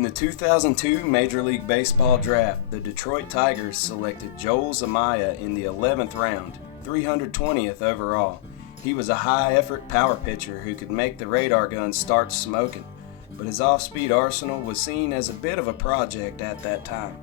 In the 2002 Major League Baseball draft, the Detroit Tigers selected Joel Zumaya in the 11th round, 320th overall. He was a high-effort power pitcher who could make the radar gun start smoking, but his off-speed arsenal was seen as a bit of a project at that time.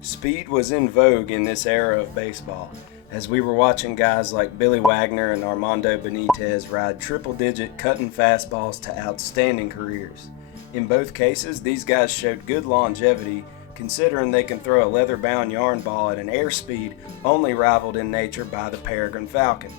Speed was in vogue in this era of baseball, as we were watching guys like Billy Wagner and Armando Benitez ride triple-digit cutting fastballs to outstanding careers. In both cases, these guys showed good longevity, considering they can throw a leather-bound yarn ball at an airspeed only rivaled in nature by the peregrine falcon.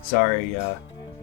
Sorry,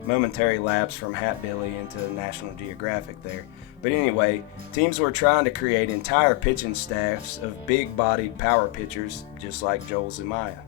momentary lapse from Hat Billy into National Geographic there. But anyway, teams were trying to create entire pitching staffs of big-bodied power pitchers, just like Joel Zumaya.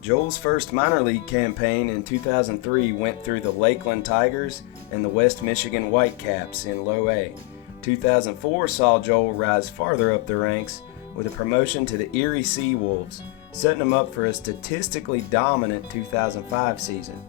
Joel's first minor league campaign in 2003 went through the Lakeland Tigers and the West Michigan Whitecaps in Low A. 2004 saw Joel rise farther up the ranks with a promotion to the Erie Seawolves, setting him up for a statistically dominant 2005 season.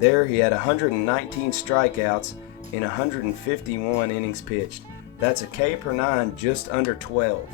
There he had 119 strikeouts in 151 innings pitched. That's a K per 9 just under 12.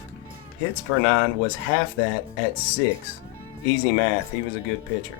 Hits per 9 was half that at 6. Easy math, he was a good pitcher.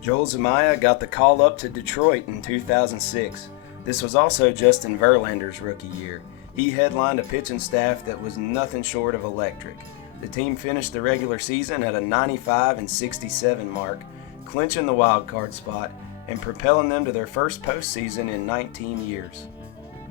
Joel Zumaya got the call up to Detroit in 2006. This was also Justin Verlander's rookie year. He headlined a pitching staff that was nothing short of electric. The team finished the regular season at a 95-67 mark, clinching the wild card spot and propelling them to their first postseason in 19 years.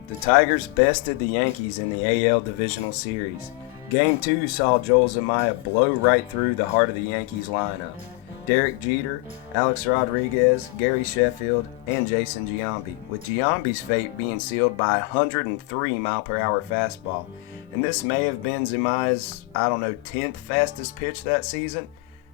The Tigers bested the Yankees in the AL Divisional Series. Game 2 saw Joel Zumaya blow right through the heart of the Yankees lineup. Derek Jeter, Alex Rodriguez, Gary Sheffield, and Jason Giambi, with Giambi's fate being sealed by a 103-mile-per-hour fastball. And this may have been Zumaya's, 10th fastest pitch that season.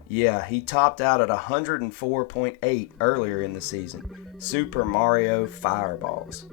Yeah, he topped out at 104.8 earlier in the season. Super Mario fireballs.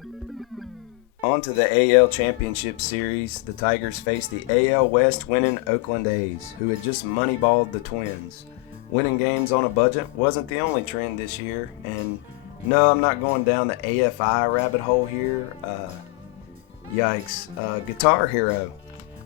On to the AL Championship Series, the Tigers faced the AL West winning Oakland A's, who had just moneyballed the Twins. Winning games on a budget wasn't the only trend this year, and no, I'm not going down the AFI rabbit hole here. Guitar Hero.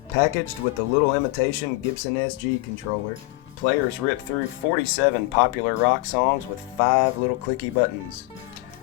Packaged with the little imitation Gibson SG controller, players ripped through 47 popular rock songs with 5 little clicky buttons.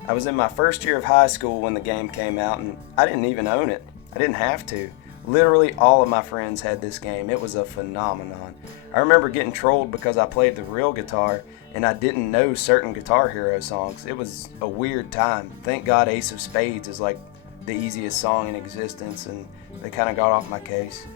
I was in my first year of high school when the game came out, and I didn't even own it. I didn't have to. Literally all of my friends had this game. It was a phenomenon. I remember getting trolled because I played the real guitar and I didn't know certain Guitar Hero songs. It was a weird time. Thank God Ace of Spades is like the easiest song in existence, and they kind of got off my case.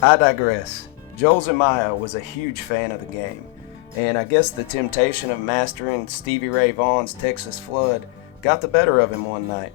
I digress. Joel Zumaya was a huge fan of the game, and I guess the temptation of mastering Stevie Ray Vaughan's Texas Flood got the better of him one night.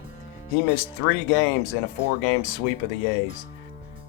He missed 3 games in a 4-game sweep of the A's.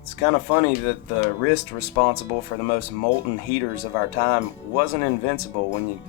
It's kind of funny that the wrist responsible for the most molten heaters of our time wasn't invincible when you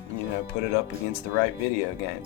put it up against the right video game.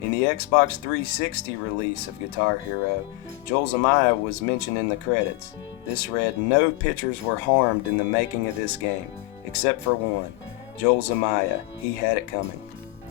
In the Xbox 360 release of Guitar Hero, Joel Zumaya was mentioned in the credits. This read, "No pitchers were harmed in the making of this game, except for one, Joel Zumaya. He had it coming."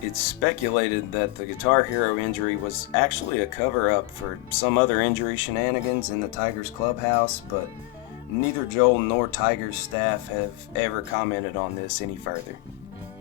It's speculated that the Guitar Hero injury was actually a cover-up for some other injury shenanigans in the Tigers clubhouse, but neither Joel nor Tigers staff have ever commented on this any further.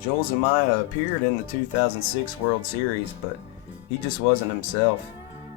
Joel Zumaya appeared in the 2006 World Series, but he just wasn't himself.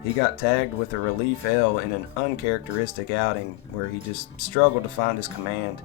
He got tagged with a relief L in an uncharacteristic outing where he just struggled to find his command.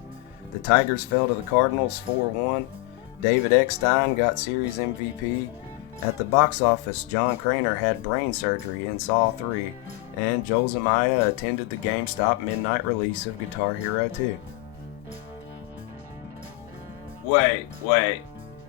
The Tigers fell to the Cardinals 4-1. David Eckstein got series MVP. At the box office, John Craner had brain surgery in Saw 3, and Joel Zumaya attended the GameStop midnight release of Guitar Hero 2. Wait.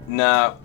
No,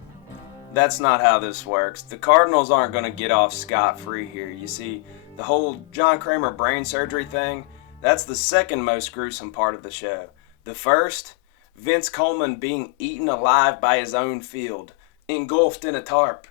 that's not how this works. The Cardinals aren't going to get off scot-free here. You see, the whole John Kramer brain surgery thing, that's the second most gruesome part of the show. The first, Vince Coleman being eaten alive by his own field, engulfed in a tarp,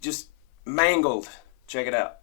just mangled. Check it out.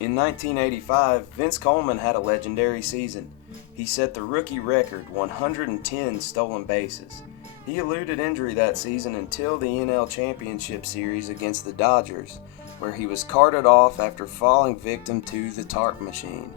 In 1985, Vince Coleman had a legendary season. He set the rookie record, 110 stolen bases. He eluded injury that season until the NL Championship Series against the Dodgers, where he was carted off after falling victim to the tarp machine.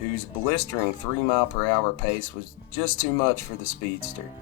whose blistering 3-mile-per-hour pace was just too much for the speedster.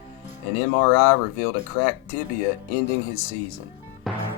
An MRI revealed a cracked tibia, ending his season.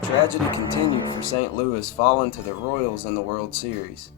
Tragedy continued for St. Louis, falling to the Royals in the World Series.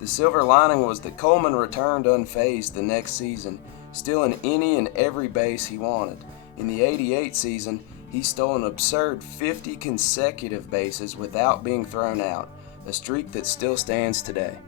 The silver lining was that Coleman returned unfazed the next season, stealing any and every base he wanted. In the '88 season, he stole an absurd 50 consecutive bases without being thrown out, a streak that still stands today.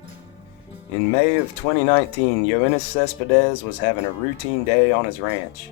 In May of 2019, Yoenis Cespedes was having a routine day on his ranch.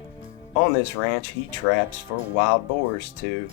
On this ranch, he traps for wild boars to,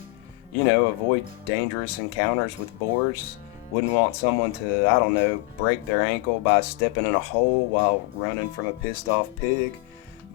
avoid dangerous encounters with boars. Wouldn't want someone to, break their ankle by stepping in a hole while running from a pissed off pig.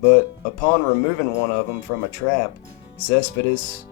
But upon removing one of them from a trap, Cespedes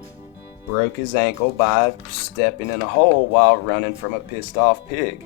broke his ankle by stepping in a hole while running from a pissed off pig.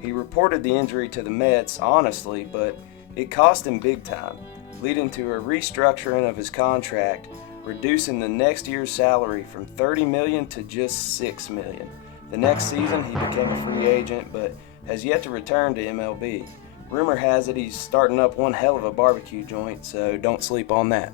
He reported the injury to the Mets honestly, but it cost him big time, leading to a restructuring of his contract, reducing the next year's salary from $30 million to just $6 million. The next season, he became a free agent, but has yet to return to MLB. Rumor has it he's starting up one hell of a barbecue joint, so don't sleep on that.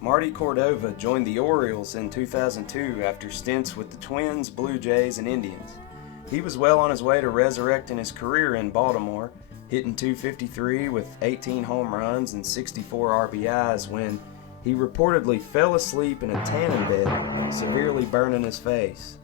Marty Cordova joined the Orioles in 2002 after stints with the Twins, Blue Jays, and Indians. He was well on his way to resurrecting his career in Baltimore, hitting .253 with 18 home runs and 64 RBIs when he reportedly fell asleep in a tanning bed, severely burning his face.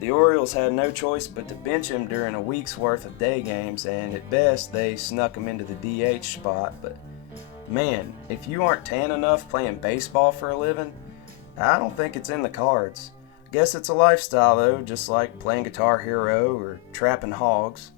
The Orioles had no choice but to bench him during a week's worth of day games, and at best they snuck him into the DH spot, but man, if you aren't tan enough playing baseball for a living, I don't think it's in the cards. Guess it's a lifestyle though, just like playing Guitar Hero or trapping hogs.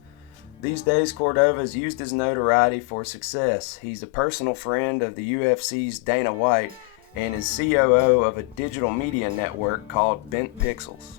These days, Cordova's used his notoriety for success. He's a personal friend of the UFC's Dana White and is COO of a digital media network called Bent Pixels.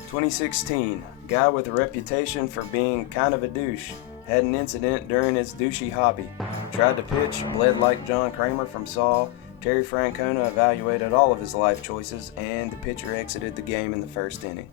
2016, guy with a reputation for being kind of a douche, had an incident during his douchey hobby. Tried to pitch, bled like John Kramer from Saw. Terry Francona evaluated all of his life choices, and the pitcher exited the game in the first inning.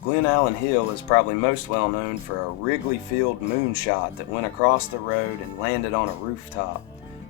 Glenn Allen Hill is probably most well known for a Wrigley Field moonshot that went across the road and landed on a rooftop.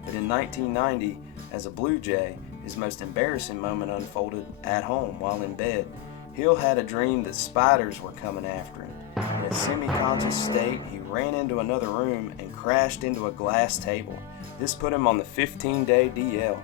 But in 1990, as a Blue Jay, his most embarrassing moment unfolded at home while in bed. Hill had a dream that spiders were coming after him. In a semi-conscious state, he ran into another room and crashed into a glass table. This put him on the 15-day DL.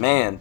Man,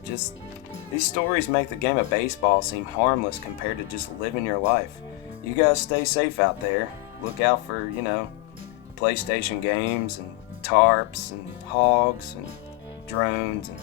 these stories make the game of baseball seem harmless compared to just living your life. You guys stay safe out there. Look out for, PlayStation games and tarps and hogs and drones and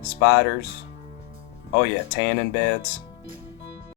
spiders. Oh yeah, tanning beds.